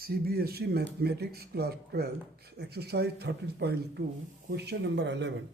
CBSE Mathematics Class 12, Exercise 13.2, Question number 11.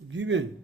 Given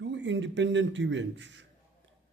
two independent events,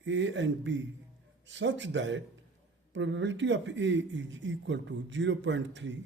A and B, such that probability of A is equal to 0.3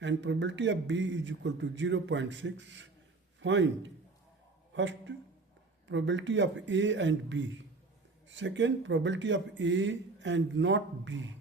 and probability of B is equal to 0.6, find first probability of A and B, second probability of A and not B,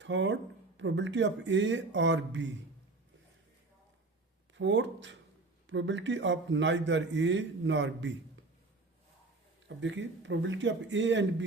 third probability of A or B, fourth probability of neither A nor B. अब देखिए probability of A and B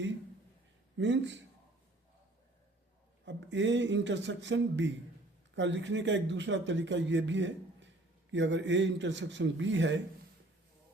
means अब A intersection B का लिखने का एक दूसरा तरीका ये भी है कि अगर A इंटरसेक्शन B है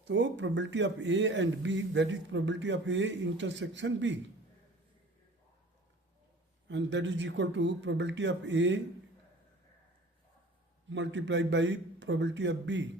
तो probability of A and B, that is probability of A intersection B, and that is equal to probability of A multiplied by probability of B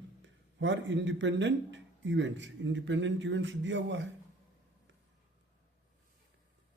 for independent events. Independent events दिया हुआ है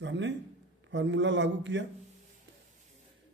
तो हमने formula लागू किया.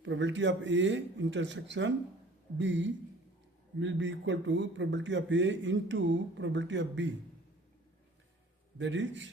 Probability of A intersection B will be equal to probability of A into probability of B, that is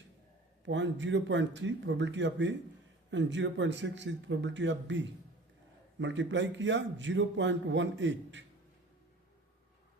0.3 probability of A and 0.6 is probability of B. Multiply किया 0.18.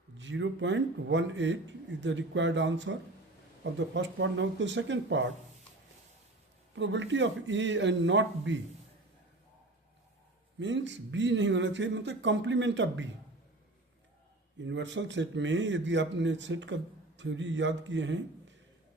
0.18 is the required answer of the first part. Now the second part, probability of A and not B means B नहीं होना चाहिए, मतलब complement of B. Universal set में यदि आपने set का theory याद किए हैं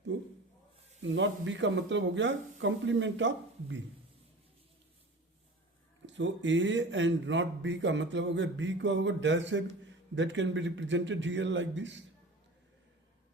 तो नॉट बी का मतलब हो गया complement of B. So A and not B का मतलब हो गया बी का होगा डैश से, that can be represented here like this.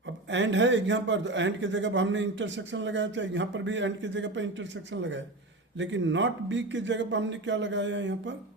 अब एंड है यहाँ पर, तो एंड की जगह पर हमने इंटरसेक्शन लगाया था, यहाँ पर भी एंड की जगह पर इंटरसेक्शन लगाया, लेकिन नॉट बी की जगह पर हमने क्या लगाया यहाँ पर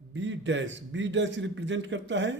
B dash. B dash represent करता है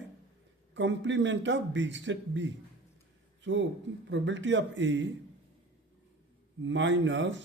complement of B, set B. So probability of A minus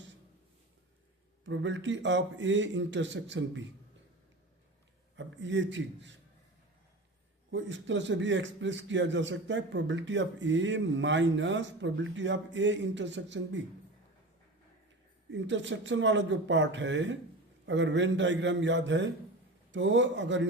probability of A intersection B. अब ये चीज को इस तरह से भी एक्सप्रेस किया जा सकता है, probability of A minus probability of A intersection B. Intersection वाला जो पार्ट है, अगर वेन डायग्राम याद है तो अगर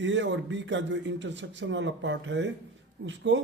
ए और बी का जो इंटरसेक्शन वाला पार्ट है उसको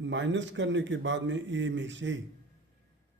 माइनस करने के बाद में ए में से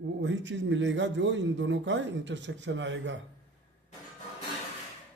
वही चीज़ मिलेगा जो इन दोनों का इंटरसेक्शन आएगा.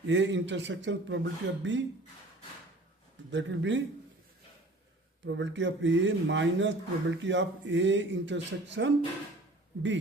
A intersection probability of B, that will be probability of A minus probability of A intersection B.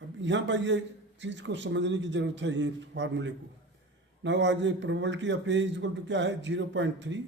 अब यहाँ पर ये चीज़ को समझने की जरूरत है, ये फार्मूले को. नाउ आज probability of A is equal to क्या है 0.3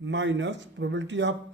minus probability of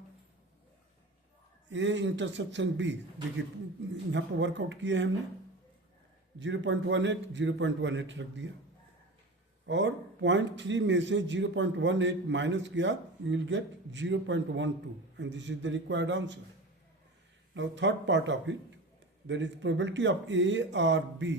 A intersection B. देखिए यहाँ पर वर्कआउट किए हैं हमने 0.18 रख दिया और 0.3 में से 0.18 माइनस किया, you will get 0.12 and this is the required answer. Now third part of it, that is probability of A or B.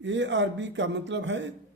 A or B का मतलब है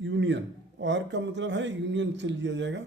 यूनियन, और का मतलब है यूनियन से लिया जाएगा.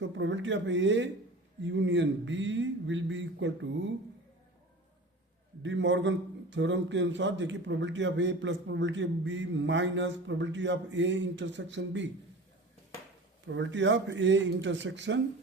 So probability of A union B will be equal to De Morgan theorem के अनुसार. देखिए probability of A plus probability of B minus probability of A intersection B. Probability of A intersection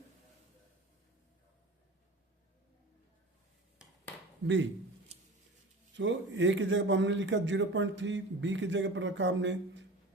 B. So A की जगह पर हमने लिखा 0.3, B की जगह पर रखा हमने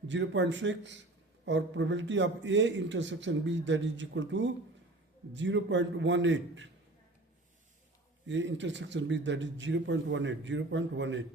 0.6 और probability of A intersection B that is equal to 0.18. A intersection B that is 0.18.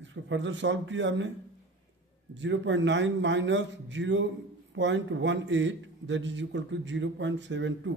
इसको फर्दर सॉल्व किया हमने 0.9 minus 0.18 that is equal to 0.72.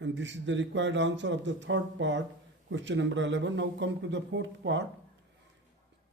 And this is the required answer of the third part, question number 11. Now come to the fourth part.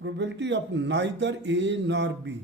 Probability of neither A nor B.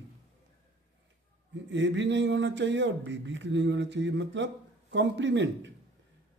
A भी नहीं होना चाहिए और B भी नहीं होना चाहिए, मतलब कॉम्प्लीमेंट.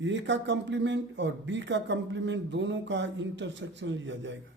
ए का कॉम्प्लीमेंट और बी का कॉम्प्लीमेंट दोनों का इंटरसेक्शन लिया जाएगा.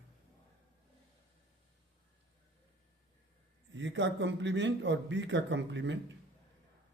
ए का कम्प्लीमेंट और बी का कम्प्लीमेंट।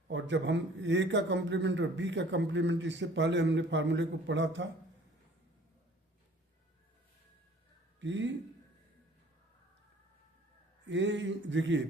और जब हम ए का कम्प्लीमेंट और बी का कम्प्लीमेंट, इससे पहले हमने फार्मूले को पढ़ा था कि ए, देखिए,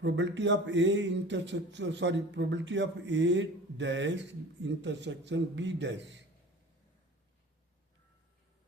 probability of A intersection, sorry, probability of A dash intersection B dash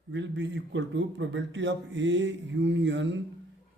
will be equal to probability of A union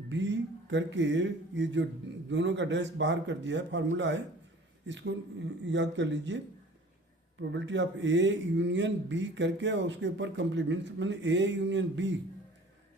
B करके, ये जो दोनों का डैश बाहर कर दिया है, फार्मूला है, इसको याद कर लीजिए। Probability of A union B करके और उसके ऊपर कम्प्लीमेंट, मैंने ए यूनियन बी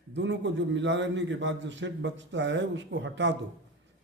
दोनों को जो मिलाने के बाद जो सेट बचता है उसको हटा दो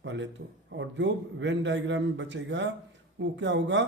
पहले तो, और जो वेन डायग्राम में बचेगा वो क्या होगा,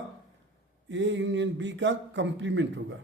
ए यूनियन बी का कम्प्लीमेंट होगा।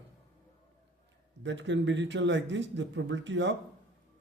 That can be written like this, the probability of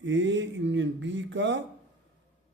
A union B का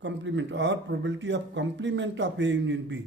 complement or probability of complement of A union B,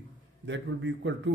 that will be equal to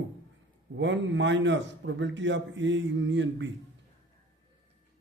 1 minus probability of A union B।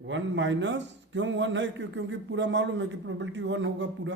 1 minus, क्यों 1 है, क्योंकि पूरा मालूम है कि probability 1 होगा पूरा,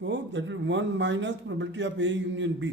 तो that will 1 minus probability of A union B,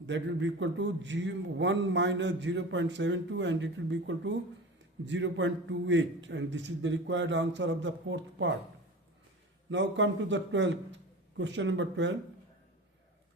that will be equal to 1 minus 0.72 and it will be equal to 0.28, and this is the required answer of the fourth part. Now come to the 12th, question number 12.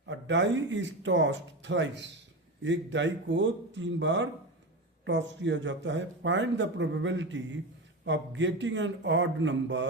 A die is tossed thrice. एक die को 3 बार toss किया जाता है। Find the probability of getting an odd number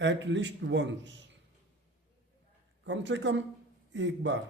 at least once. कम से कम एक बार।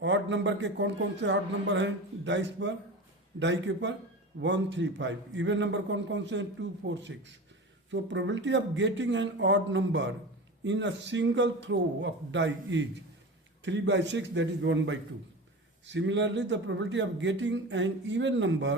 Odd number के कौन कौन से ऑड नंबर हैं डाइस पर, डाई के ऊपर? 1, 3, 5। इवन नंबर कौन कौन से हैं? 2, 4, 6। So probability of getting an odd number in a single throw of die is 3 by 6, that is 1 by 2. Similarly, the probability of getting an even number,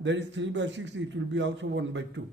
that is 3 by 6, it will be also 1 by 2.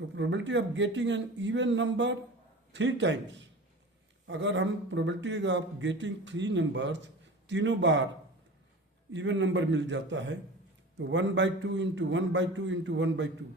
So probability of getting an even number 3 times. अगर हम probability of getting 3 numbers, तीनों बार even number मिल जाता है, तो 1 by 2 into 1 by 2 into 1 by 2,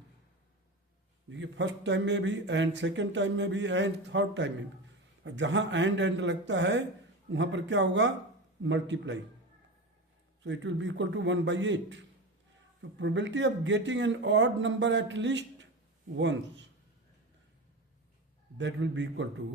देखिए first time में भी and second time में भी एंड थर्ड टाइम में भी, जहाँ एंड लगता है वहाँ पर क्या होगा? Multiply. So it will be equal to 1 by 8। तो probability of getting an odd number at least once, that will be equal to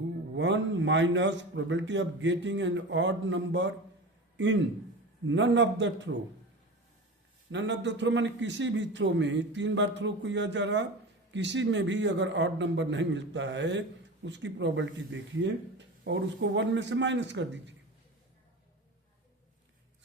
1 minus probability of getting an odd number in none of the throw. None of the throw माने किसी भी throw में, 3 बार throw किया जा रहा, किसी में भी अगर ऑड नंबर नहीं मिलता है उसकी प्रोबेबिलिटी देखिए और उसको 1 में से माइनस कर दीजिए।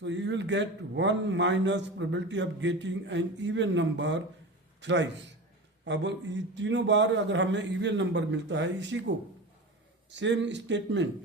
So you will gate 1 minus probability of getting N even number thrice. अब तीनों बार अगर हमें इवन नंबर मिलता है, इसी को same statement,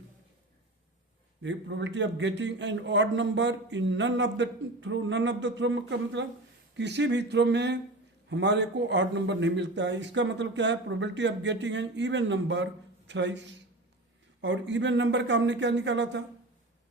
probability of getting an odd number in none of the throw. None of the throw का मतलब किसी भी थ्रो में हमारे को ऑड नंबर नहीं मिलता है। इसका मतलब क्या है? Probability of getting N even number thrice. और इवन नंबर का हमने क्या निकाला था?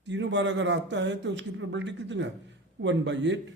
तीनों बार अगर आता है तो उसकी प्रोबेबिलिटी कितनी है? 1 by 8।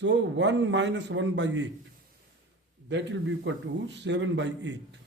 So 1 minus 1 by 8, that will be equal to 7 by 8,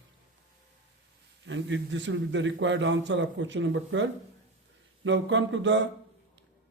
and this will be the required answer of question number 12. Now come to the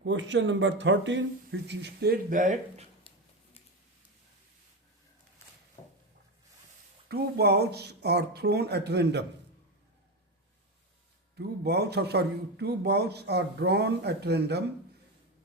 question number 13, which states that 2 balls are thrown at random. 2 balls are drawn at random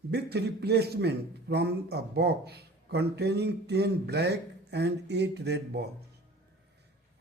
with replacement from a box containing 10 black and 8 red balls.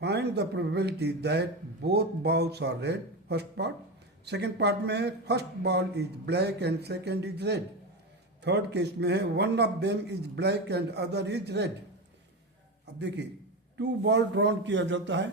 Find the probability that both balls are red. First part. Second part में है first ball is black and second is red. Third case में है one of them is black and other is red. अब देखिए 2 ball drawn किया जाता है।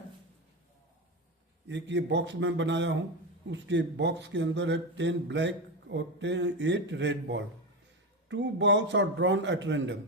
एक ये बॉक्स मैं बनाया हूँ, उसके बॉक्स के अंदर है 10 ब्लैक और 8 red ball. 2 balls are drawn at random।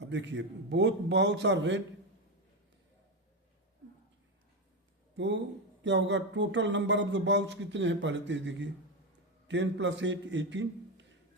अब देखिए both balls are red, तो क्या होगा? Total number of the balls कितने हैं पहले तो देखिए, 10 + 8 18।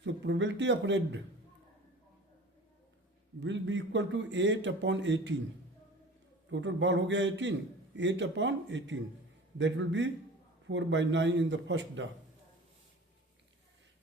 सो probability of red will be equal to 8 upon 18। Total ball हो गया 18, 8 upon 18, that will be 4 by 9 in the first draw.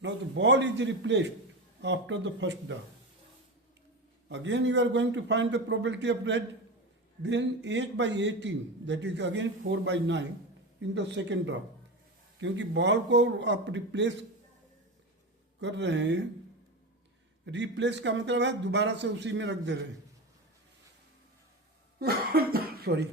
Now the ball is replaced after the first draw. Again you are going to find the probability of red. Then 8 by 18, that is again 4 by 9 in the second draw. क्योंकि ball को आप replace कर रहे हैं, replace का मतलब है दोबारा से उसी में रख दे रहे हैं. Sorry.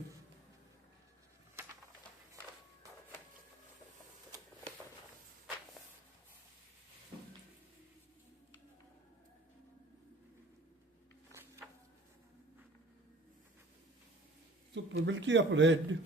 So probability of red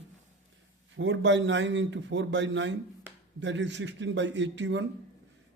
4 by 9 into 4 by 9, that is 16 by 81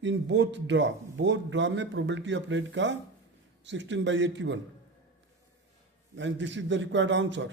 in both draw. Both draw में probability of red का 16 by 81. And this is the required answer.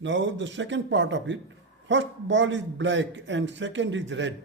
Now the second part of it, first ball is black and second is red.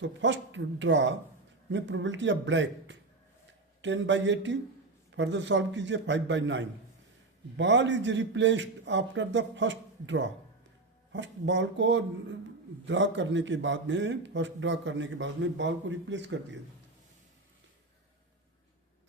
So first draw में probability of black 10 by 80, further solve कीजिए 5 by 9. Ball is replaced after the first draw. First ball को draw करने के बाद में, first draw करने के बाद में बॉल को रिप्लेस कर दिया.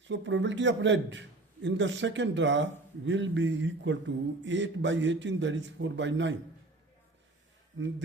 So probability of red in the second draw will be equal to 8 by 18, that is 4 by 9.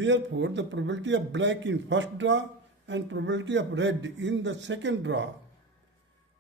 Therefore, the probability of black in first draw and probability of red in the second draw.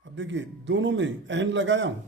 अब देखिए दोनों में and लगाया हूँ.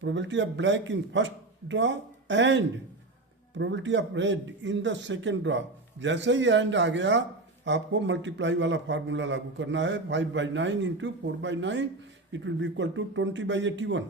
Probability of black in first draw and probability of red in the second draw. जैसे ही and आ गया आपको multiply वाला फार्मूला लागू करना है. 5 by 9 into 4 by 9, it will be equal to 20 by 81.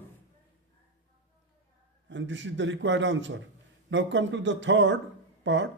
And this is the required answer. Now come to the third part.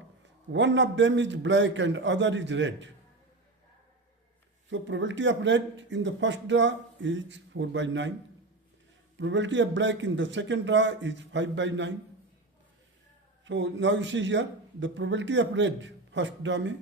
One of them is black and other is red. So probability of red in the first draw is 4 by 9. Probability of black in the second draw is 5 by 9. So now you see here the probability of red first draw में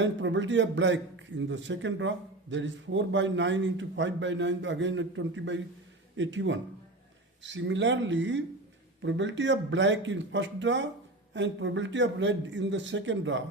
and probability of black in the second draw, that is 4 by 9 into 5 by 9, again at 20 by 81. Similarly, probability of black in first draw and probability of red in the second draw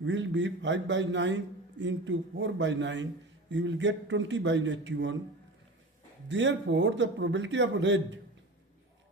will be 5 by 9 into 4 by 9. You will get 20 by 81. Therefore, the probability of red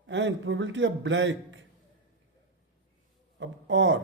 and probability of black, अब और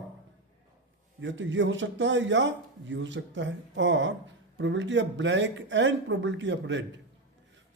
या तो ये हो सकता है या ये हो सकता है, और probability of black and probability of red.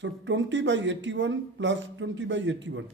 So 20 by 81 plus 20 by 81.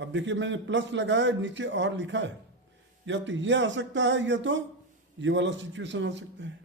अब देखिए मैंने प्लस लगाया, नीचे और लिखा है. या तो ये आ सकता है या तो ये वाला सिचुएशन आ सकता है.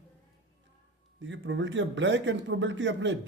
देखिए probability of black and probability of red.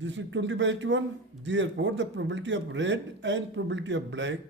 This is 20 by 81. Therefore, the probability of red and probability of black,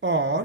or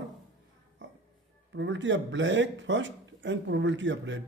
probability of black first and probability of red,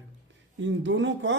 इन दोनों का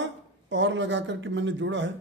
और लगा करके मैंने जोड़ा है.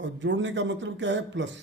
और जोड़ने का मतलब क्या है? Plus.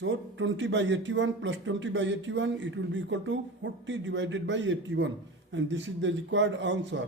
So 20 by 81 plus 20 by 81, it will be equal to 40 divided by 81. And this is the required answer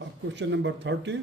of question number 30.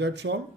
That's all.